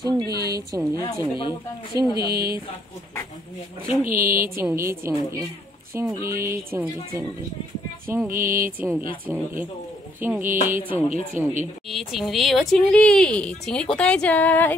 চিংড়ি চিংড়ি চিংড়ি চিংড়ি চিংড়ি চিংড়ি চিংড়ি চিংড়ি চিংড়ি চিংড়ি চিংড়ি চিংড়ি চিংড়ি চিংড়ি চিংড়ি চিংড়ি চিংড়ি ও চিংড়ি চিংড়ি কোথায় যায়?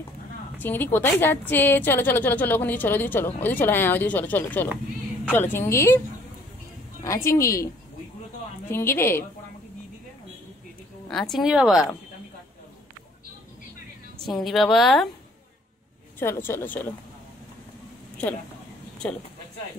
চিংড়ি কোথায় যাচ্ছে? চলো চলো চলো চলো ওখানে চলো, ওইদিকে চলো, ওইদিকে চলো, হ্যাঁ ওইদিকে চলো চলো চলো চলো চিংড়ি। চিংড়ি চিংড়ি রে, চিংড়ি বাবা, চিংড়ি বাবা, চলো চলো চলো চলো চলো,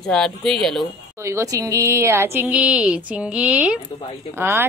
যা ঢুকেই গেল। ওই গো চিংড়ি, চিংড়ি চিংড়ি,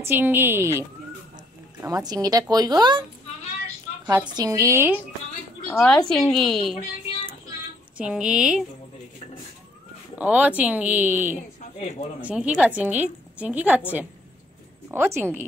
চিংড়ি, আমার চিংড়িটা কই গো? খাচ্ছে চিংড়ি, চিংড়ি চিংড়ি, ও চিংড়ি, চিংড়ি কি খাচ্ছে? চিংড়ি চিংড়ি খাচ্ছে, ও চিংড়ি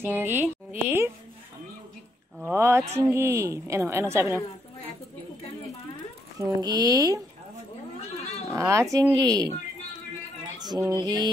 চিংড়ি চিংড়ি, চিংড়ি, এনো এনো চাবি নাও। চিংড়ি, চিংড়ি চিংড়ি,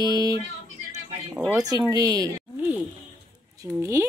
ও চিংড়ি চিংড়ি,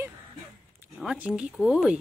আমার চিংড়ি কই?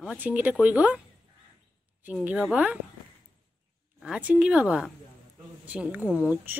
আমার চিংড়িটা কই গো? চিংড়ি বাবা, চিংড়ি বাবা, চিংড়ি ঘুমোচ্ছ?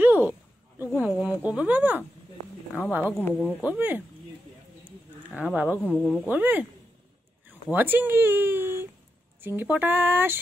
ঘুমো ঘুমো করবে বাবা? আমার বাবা ঘুমো ঘুমো করবে? আমার বাবা ঘুমো ঘুমো করবে? ও চিংড়ি, চিংড়ি পটাশ,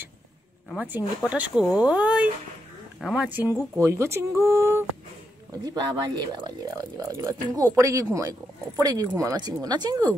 আমার চিংড়ি পটাশ কই? আমার চিঙ্গু কই গো? চিঙ্গু, ওজি বাবা যে বাবা যে বাবা যে বাবা যে বাবা, চিঙ্গু ওপরে গিয়ে ঘুমাই গো, ওপরে গিয়ে ঘুমাই আমার চিঙ্গু, না চিঙ্গু?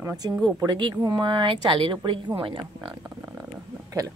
আমার চিঙ্গু ওপরে গিয়ে ঘুমায়, চালের ওপরে গিয়ে ঘুমায়। না না না না না না না, খেলো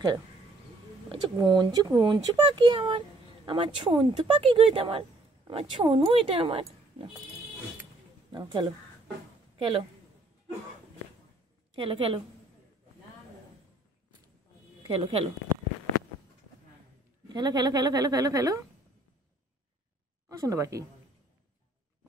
খেলো। আচ্ছা গুঞ্চু গুঞ্চু পাখি আমার, আমার ছন্তু পাখি গো এটা আমার, আমার ছনু এটা আমার। না না, খেলো খেলো খেলো খেলো খেলো খেলো খেলো খেলো খেলো খেলো খেলো খেলো, শোনো পাখি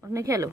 ওখানে খেলো।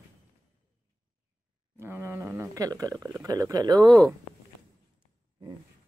না না না না, খেলো খেলো খেলো খেলো খেলো,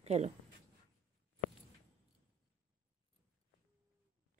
খেলো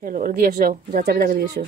খেলো, ওরা দিয়ে এসো, যাও, যা চাবি তাকে দিয়ে এসো।